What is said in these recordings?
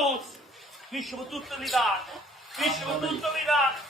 Ross, finisce per tutto l'Italia,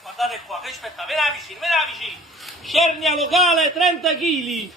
guardate qua, che aspetta, vieni vicino, Cernia locale 30 kg,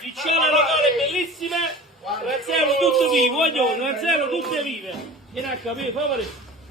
ricciole locale bellissime, ranzello tutto vivo, voglio, ranzello tutte vive, vieni a capire, favore,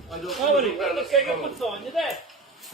guarda che capezzogno, te,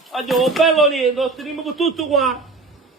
voglio, bello lì, lo teniamo per tutto qua,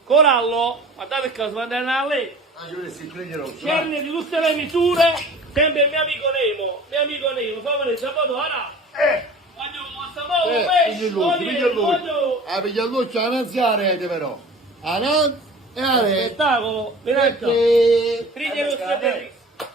corallo, guardate che si andrà a lei, Cernia di tutte le misure, sempre il mio amico Nemo, favore, sabato, ora. A pigliarlo c'è una rete però. Anan e a rete. Spettacolo, veramente. Friggere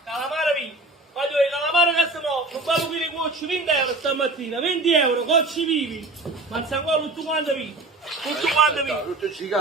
calamare vi. Voglio i calamari che siamo, non vado qui di cuocci 20 euro stamattina, 20 euro, cocci vivi. Ma sa qua tutto quanto vivi.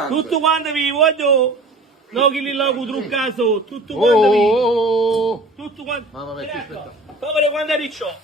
Tutto quanto vivi, voglio. No, chi li logo truccato, tutto quanto vivi. Tutto quanto. Mamma mia, aspetta. Poveri quando è riccio.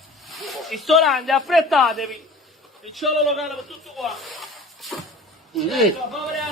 Ristorante, affrettatevi. Ricciolo locale per tutto qua.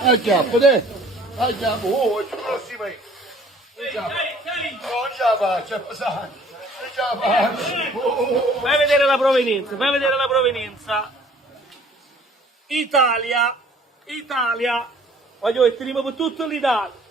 Acchiappo, te. Acchiappo, oh, è più prossimo io. Non ce la faccio, pesante. Non ce la faccio. Fai vedere la provenienza, Italia. Voglio che tiriamo per tutto l'Italia.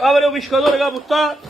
Apri un pescatore che ha buttato.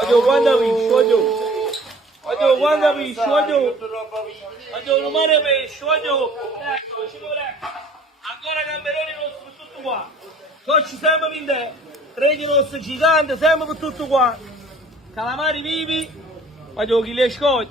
Voglio quando pesce, voglio un mare pesce, ecco, ancora gamberoni rossi per tutto qua. Cocci sempre in te, reti rosse giganti, sempre per tutto qua. Calamari vivi, voglio chi le scoglie.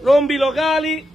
Rombi locali,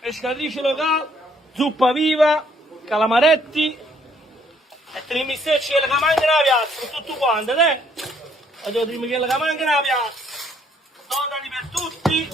pescatrice locale, zuppa viva, calamaretti. E te li misserci che manca nella piazza, per tutto quanto, te? Voglio dirmi che manca nella piazza. Totali per tutti.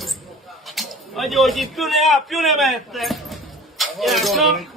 Voglio chi più ne ha, più ne mette. Un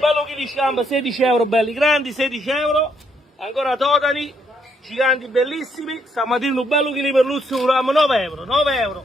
bello chili di scamba, 16 euro, belli grandi, 16 euro. Ancora totali, giganti bellissimi. Stamattina un bello chili per luzzo, 9 euro.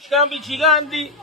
Scambi giganti,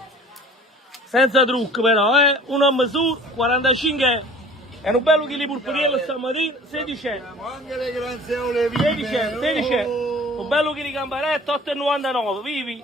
senza trucco però, uno a misura, 45 euro. È un bello chili purpuriello stamattina, 16 euro. Anche le granzeole vive. 16 euro. Un bello chili gambaretto, 8,99,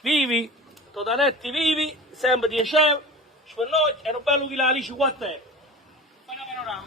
vivi, totaletti vivi, sempre 10 euro. Per noi è un bello chili alice 4 euro. Fai una panorama,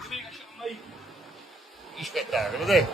Che spettacolo, te.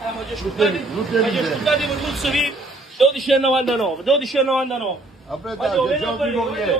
Ma ci ascoltate per luzzo vivo, 12,99. Aspettate, c'è un tipo che è. Fai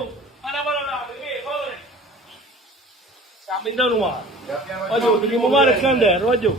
una panorama, siamo in Danuale. Voglio, dobbiamo fare il candello, voglio.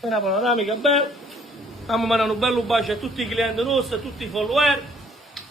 È una panoramica bella. Stiamo mandando un bello bacio a tutti i clienti nostri, a tutti i follower.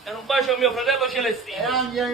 E un bacio a mio fratello Celestino. E anche ai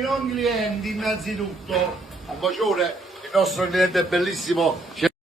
non clienti, innanzitutto. Un bacione, il nostro cliente è bellissimo.